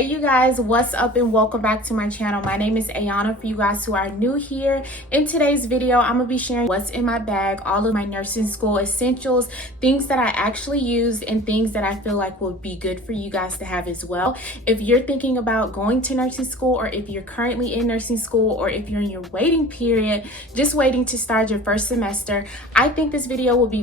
Hey you guys, what's up and welcome back to my channel. My name is Ayona. For you guys who are new here, in today's video I'm gonna be sharing what's in my bag, all of my nursing school essentials, things that I actually used and things that I feel like will be good for you guys to have as well. If you're thinking about going to nursing school, or if you're currently in nursing school, or if you're in your waiting period, just waiting to start your first semester, I think this video will be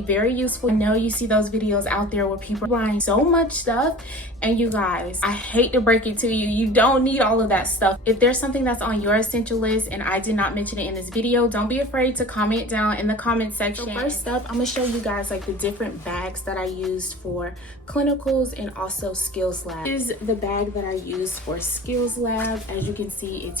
very useful. I know you see those videos out there where people are buying so much stuff, and you guys, I hate to break it to you, you don't need all of that stuff. If there's something that's on your essential list and I did not mention it in this video, don't be afraid to comment down in the comment section. So first up, I'm gonna show you guys like the different bags that I used for clinicals and also skills lab. This is the bag that I used for skills lab. As you can see, it's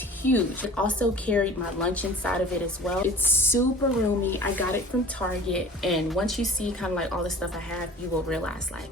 huge. It also carried my lunch inside of it as well. It's super roomy. I got it from Target, and once you see kind of like all the stuff I have, you will realize like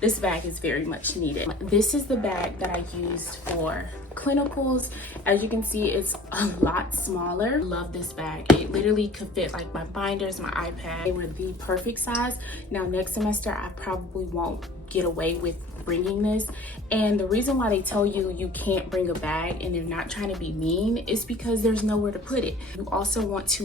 this bag is very much needed. This is the bag that I used for clinicals. As you can see, it's a lot smaller. Love this bag. It literally could fit like my binders, my iPad. They were the perfect size. Now next semester I probably won't get away with bringing this, and the reason why they tell you you can't bring a bag and they're not trying to be mean is because there's nowhere to put it. You also want to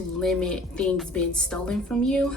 limit things being stolen from you.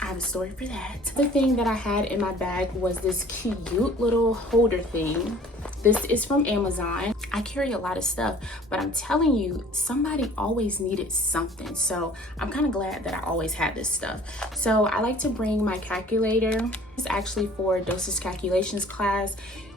I have a story for that. The thing that I had in my bag was this cute little holder thing. This is from Amazon. I carry a lot of stuff, but I'm telling you, somebody always needed something. So I'm kind of glad that I always had this stuff. So I like to bring my calculator. It's actually for dosage calculations class.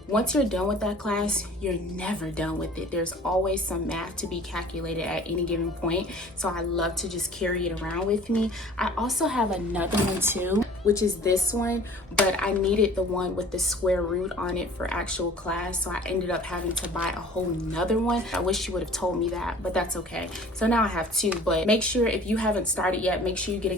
Once you're done with that class, you're never done with it. There's always some math to be calculated at any given point. So I love to just carry it around with me. I also have another one too, which is this one, but I needed the one with the square root on it for actual class. So I ended up having to buy a whole nother one. I wish you would have told me that, but that's okay. So now I have two, but make sure if you haven't started yet, make sure you get a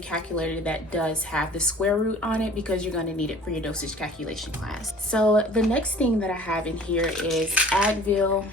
calculator that does have the square root on it, because you're gonna need it for your dosage calculation class. So the next thing that I have in here is Advil.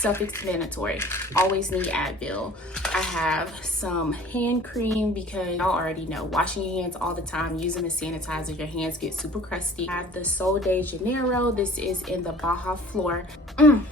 Self-explanatory, always need Advil. I have some hand cream because y'all already know, washing your hands all the time, using a sanitizer, your hands get super crusty. I have the Sol de Janeiro. This is in the Baja Flor. It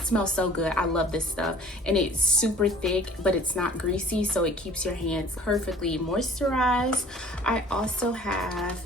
smells so good. I love this stuff, and it's super thick, but it's not greasy, so it keeps your hands perfectly moisturized. I also have,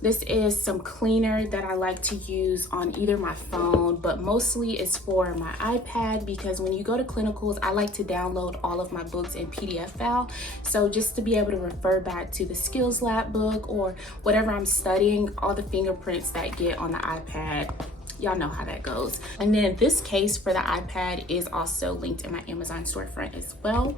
this is some cleaner that I like to use on either my phone, but mostly it's for my iPad, because when you go to clinicals, I like to download all of my books in PDF file. So just to be able to refer back to the skills lab book or whatever I'm studying, all the fingerprints that get on the iPad, y'all know how that goes. And then this case for the iPad is also linked in my Amazon storefront as well.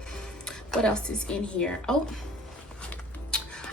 What else is in here? Oh,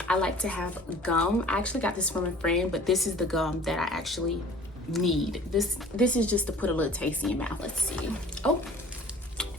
I like to have gum. I actually got this from a friend, but this is the gum that I actually need. This is just to put a little taste in your mouth. Let's see. Oh,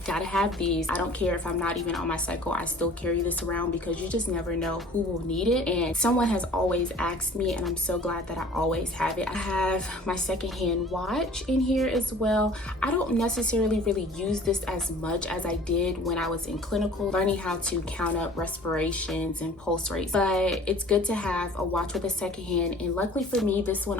gotta have these. I don't care if I'm not even on my cycle, I still carry this around because you just never know who will need it. And someone has always asked me, and I'm so glad that I always have it. I have my secondhand watch in here as well. I don't necessarily really use this as much as I did when I was in clinical, learning how to count up respirations and pulse rates, but it's good to have a watch with a secondhand. And luckily for me, this one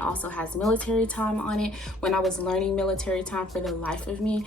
also has military time on it. When I was learning military time, for the life of me,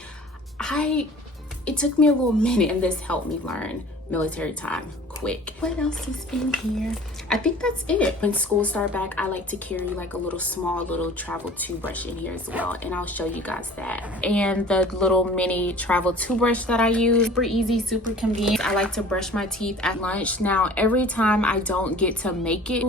it took me a little minute, and this helped me learn military time quick. What else is in here? I think that's it. When school start back, I like to carry like a little small little travel toothbrush in here as well, and I'll show you guys that. And the little mini travel toothbrush that I use, super easy, super convenient. I like to brush my teeth at lunch. Now every time I don't get to make it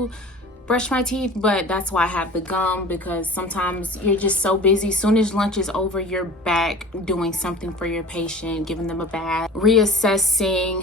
brush my teeth, but that's why I have the gum, because sometimes you're just so busy. Soon as lunch is over, you're back doing something for your patient, giving them a bath, reassessing,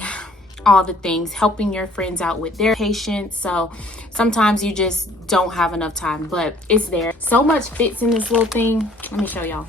all the things, helping your friends out with their patients. So sometimes you just don't have enough time, but it's there. So much fits in this little thing. Let me show y'all.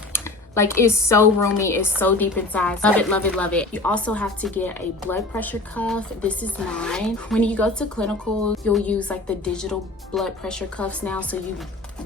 Like, it's so roomy, it's so deep inside. Love it, love it, love it. You also have to get a blood pressure cuff. This is mine. When you go to clinical, you'll use like the digital blood pressure cuffs now, so you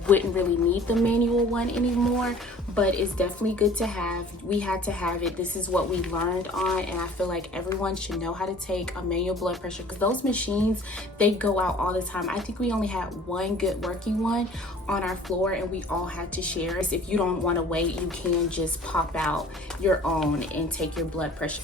wouldn't really need the manual one anymore, but it's definitely good to have. We had to have it. This is what we learned on, and I feel like everyone should know how to take a manual blood pressure, because those machines, they go out all the time. I think we only had one good working one on our floor, and we all had to share it. If you don't want to wait, you can just pop out your own and take your blood pressure.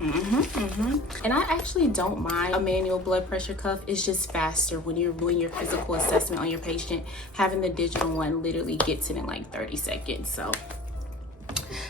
And I actually don't mind a manual blood pressure cuff. It's just faster when you're doing your physical assessment on your patient. Having the digital one literally gets it in like 30 seconds. So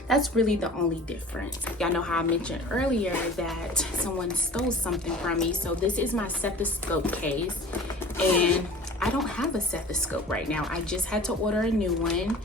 that's really the only difference. Y'all know how I mentioned earlier that someone stole something from me. So this is my stethoscope case, and I don't have a stethoscope right now. I just had to order a new one.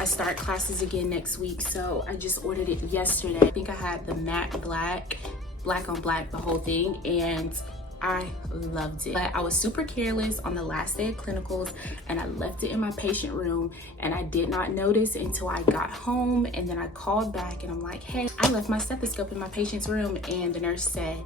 I start classes again next week, so I just ordered it yesterday. I think I had the matte black on black, the whole thing, and I loved it. But I was super careless on the last day of clinicals, and I left it in my patient room, and I did not notice until I got home. And then I called back and I'm like, hey, I left my stethoscope in my patient's room. And the nurse said,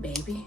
baby,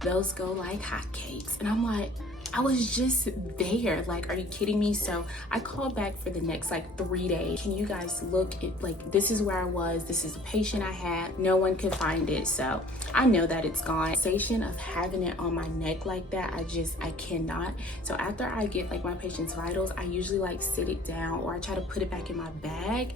those go like hotcakes. And I'm like, I was just there. Like, are you kidding me? So I called back for the next like 3 days. Can you guys look at, like, this is where I was. This is a patient I had. No one could find it. So I know that it's gone. The sensation of having it on my neck like that, I cannot. So after I get like my patient's vitals, I usually like sit it down, or I try to put it back in my bag.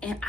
And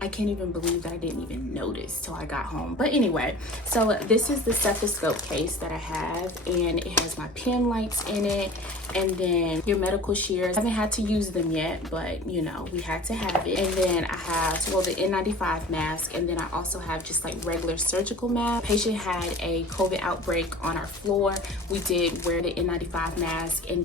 I can't even believe that I didn't even notice till I got home. But anyway, so this is the stethoscope case that I have, and it has my pen lights in it, and then your medical shears. I haven't had to use them yet, but you know, we had to have it. And then I have, well, the N95 mask, and then I also have just like regular surgical mask. The patient had a COVID outbreak on our floor. We did wear the N95 mask, and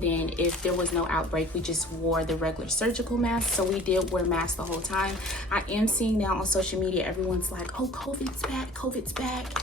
then if there was no outbreak, we just wore the regular surgical mask. So we did wear masks the whole time. I am seeing now on social media, everyone's like, oh, COVID's back.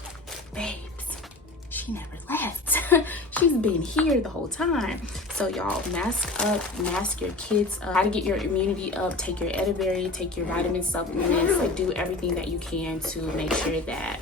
Babes, she never left. She's been here the whole time. So y'all, mask up, mask your kids up, try to get your immunity up, take your Ediberry, take your vitamin supplements, like do everything that you can to make sure that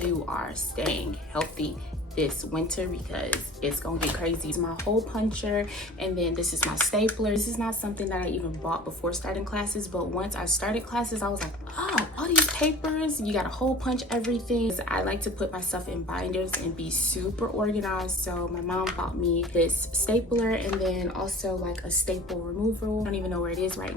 you are staying healthy this winter, because it's gonna get crazy. It's my hole puncher, and then this is my stapler. This is not something that I even bought before starting classes, but once I started classes, I was like, oh, all these papers, you gotta hole punch everything. I like to put myself in binders and be super organized. So my mom bought me this stapler, and then also like a staple removal. I don't even know where it is right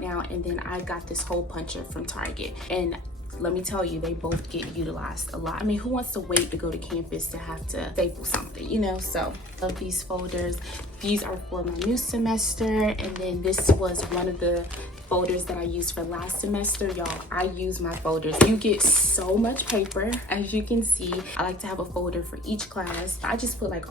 now. And then I got this hole puncher from Target, and let me tell you, they both get utilized a lot. I mean, who wants to wait to go to campus to have to staple something, you know? So of these folders, these are for my new semester, and then this was one of the folders that I used for last semester. Y'all, I use my folders. You get so much paper. As you can see, I like to have a folder for each class. I just put like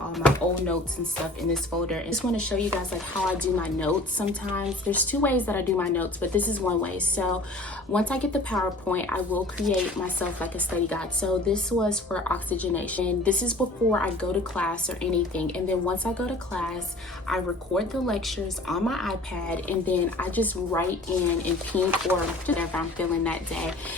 all my old notes and stuff in this folder. I just want to show you guys like how I do my notes sometimes. There's two ways that I do my notes, but this is one way. So once I get the PowerPoint, I will create myself like a study guide. So this was for oxygenation. This is before I go to class or anything. And then once I go to class, I record the lectures on my iPad, and then I just write in pink or whatever I'm feeling that day,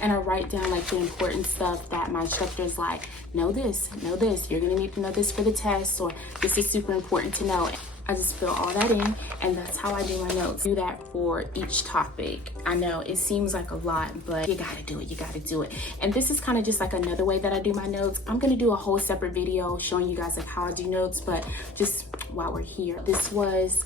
and I write down like the important stuff that my instructor's like, know this, you're gonna need to know this for the test, or this is super important to know. I just fill all that in, and that's how I do my notes. Do that for each topic. I know it seems like a lot, but you gotta do it. And this is kind of just like another way that I do my notes. I'm gonna do a whole separate video showing you guys like how I do notes, but just while we're here, this was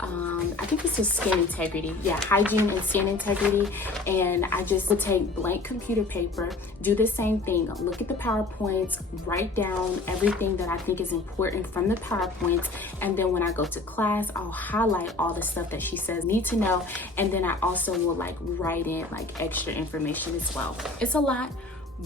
I think this was skin integrity. Yeah, hygiene and skin integrity. And I just would take blank computer paper, do the same thing, look at the PowerPoints, write down everything that I think is important from the PowerPoints, and then when I go to class, I'll highlight all the stuff that she says need to know, and then I also will like write in like extra information as well. It's a lot,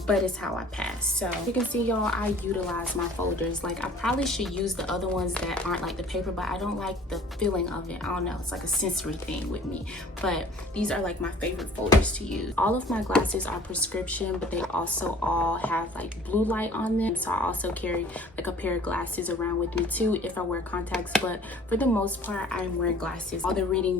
but it's how I pass. So you can see, y'all, I utilize my folders. Like, I probably should use the other ones that aren't like the paper, but I don't like the feeling of it. I don't know, it's like a sensory thing with me. But these are like my favorite folders to use. All of my glasses are prescription, but they also all have like blue light on them. So I also carry like a pair of glasses around with me too if I wear contacts, but for the most part, I'm wearing glasses. All the reading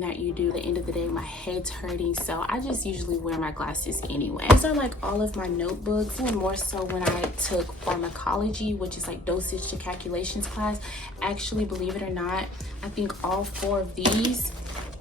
that you do, at the end of the day, my head's hurting, so I just usually wear my glasses anyway. These are like all of my note notebooks, and more so when I took pharmacology, which is like dosage to calculations class. Actually, believe it or not, I think all 4 of these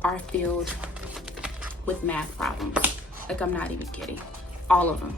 are filled with math problems. Like, I'm not even kidding. All of them.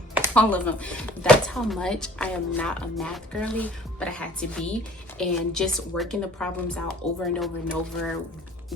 That's how much I am not a math girly, but I had to be. And just working the problems out over and over and over,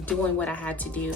doing what I had to do.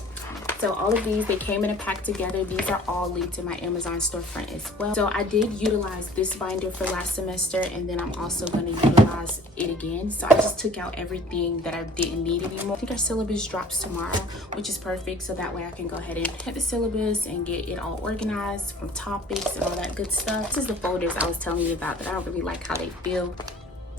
So all of these, they came in a pack together. These are all linked to my Amazon storefront as well. So I did utilize this binder for last semester, and then I'm also going to utilize it again. So I just took out everything that I didn't need anymore. I think our syllabus drops tomorrow, which is perfect. So that way I can go ahead and hit the syllabus and get it all organized from topics and all that good stuff. This is the folders I was telling you about that I don't really like how they feel.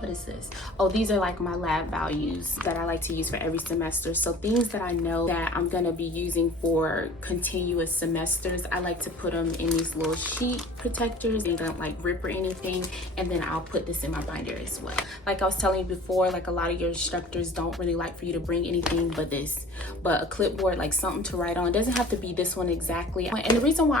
What is this? Oh, these are like my lab values that I like to use for every semester. So things that I know that I'm gonna be using for continuous semesters, I like to put them in these little sheet protectors. They don't like rip or anything. And then I'll put this in my binder as well. Like I was telling you before, like a lot of your instructors don't really like for you to bring anything but this. But a clipboard, like something to write on. It doesn't have to be this one exactly. And the reason why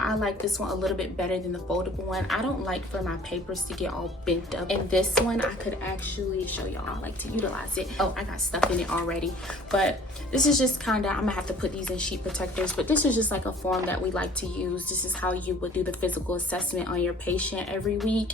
I like this one a little bit better than the foldable one, I don't like for my papers to get all bent up. And this one, I could actually show y'all I like to utilize it. Oh, I got stuff in it already, but this is just kind of, I'm gonna have to put these in sheet protectors, but this is just like a form that we like to use. This is how you would do the physical assessment on your patient every week.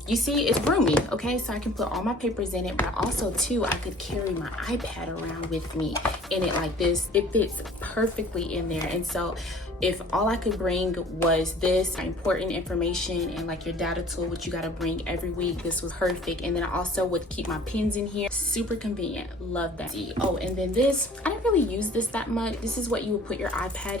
You see, it's roomy, okay? So I can put all my papers in it, but also too, I could carry my iPad around with me in it like this. It fits perfectly in there. And so if all I could bring was this important information and like your data tool, which you got to bring every week, this was perfect. And then I also would keep my pens in here. Super convenient. Love that. Oh, and then this, I didn't really use this that much. This is what you would put your iPad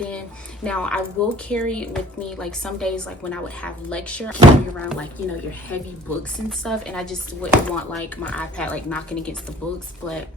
in. Now I will carry it with me, like some days, like when I would have lecture, carry around like, you know, your heavy books and stuff, and I just wouldn't want like my iPad like knocking against the books. But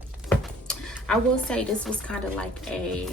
I will say this was kind of like a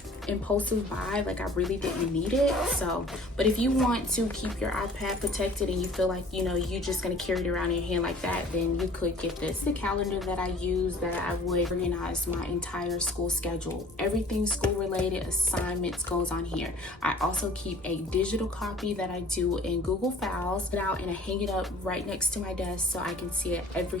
impulsive buy. Like I really didn't need it. So, but if you want to keep your iPad protected and you feel like, you know, you're just gonna carry it around in your hand like that, then you could get this. The calendar that I use, that I would organize my entire school schedule. Everything school related, assignments goes on here. I also keep a digital copy that I do in Google Files, put out and I hang it up right next to my desk so I can see it every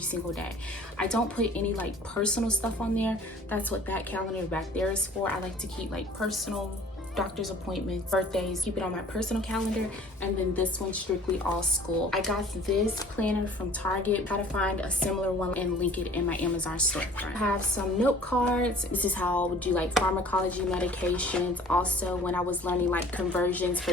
single day. I don't put any like personal stuff on there. That's what that calendar back there is for. I like to keep like personal, doctor's appointments, birthdays, keep it on my personal calendar. And then this one strictly all school. I got this planner from Target. How to find a similar one and link it in my Amazon storefront. I have some note cards. This is how I would do like pharmacology medications. Also, when I was learning like conversions for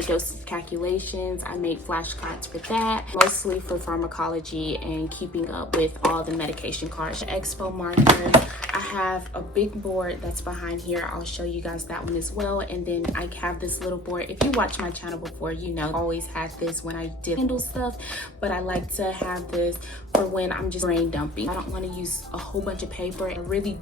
dosage calculations, I made flashcards for that, mostly for pharmacology and keeping up with all the medication cards. Expo markers. I have a big board that's behind here. I'll show you guys that one as well. And then I have this little board. If you watch my channel before, you know I always had this when I did Kindle stuff, but I like to have this for when I'm just brain dumping. I don't want to use a whole bunch of paper. I really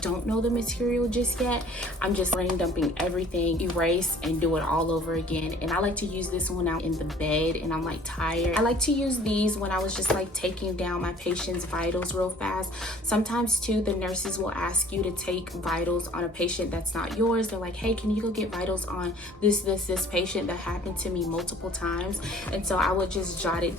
don't know the material just yet. I'm just brain dumping everything, erase and do it all over again. And I like to use this one out in the bed and I'm like tired. I like to use these when I was just like taking down my patient's vitals real fast. Sometimes too, the nurses will ask you to take vitals on a patient that's not yours. They're like, hey, can you go get vitals on this patient? That happened to me multiple times. And so I would just jot it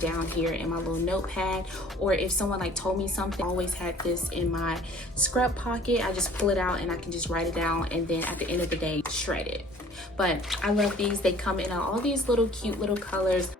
down here in my little notepad. Or if someone like told me something, I always had this in my scrub pocket. I just pull it out and I can just write it down, and then at the end of the day, shred it. But I love these. They come in all these little cute little colors.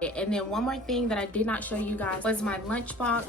And then one more thing that I did not show you guys was my lunchbox.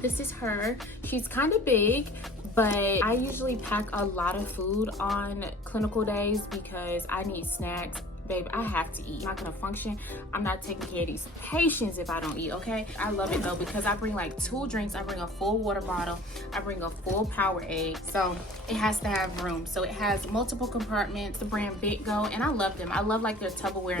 This is her. She's kind of big, but I usually pack a lot of food on clinical days because I need snacks. Babe, I have to eat. I'm not gonna function. I'm not taking care of these patients if I don't eat, okay? I love it though because I bring like 2 drinks. I bring a full water bottle. I bring a full Powerade. So it has to have room. So it has multiple compartments, the brand Big Go, and I love them. I love like their Tupperware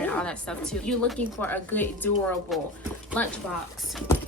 and all that stuff too. You're looking for a good, durable lunchbox.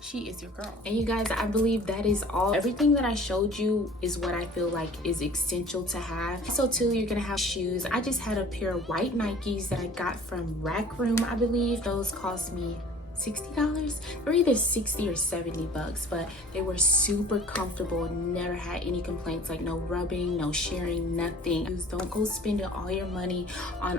She is your girl. And you guys, I believe that is all. Everything that I showed you is what I feel like is essential to have. So too, you're gonna have shoes. I just had a pair of white Nikes that I got from Rack Room, I believe. Those cost me $60. Or either 60 or 70 bucks, but they were super comfortable. Never had any complaints, like no rubbing, no shearing, nothing. Just don't go spending all your money on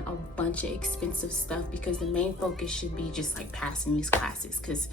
a bunch of expensive stuff, because the main focus should be just like passing these classes, because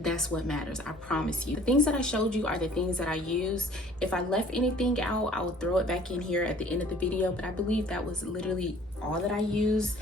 that's what matters. I promise you. The things that I showed you are the things that I use. If I left anything out, I will throw it back in here at the end of the video, but I believe that was literally all that I used.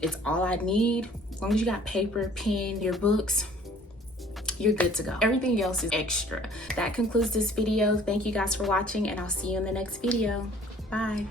It's all I need. As long as you got paper, pen, your books, you're good to go. Everything else is extra. That concludes this video. Thank you guys for watching, and I'll see you in the next video. Bye.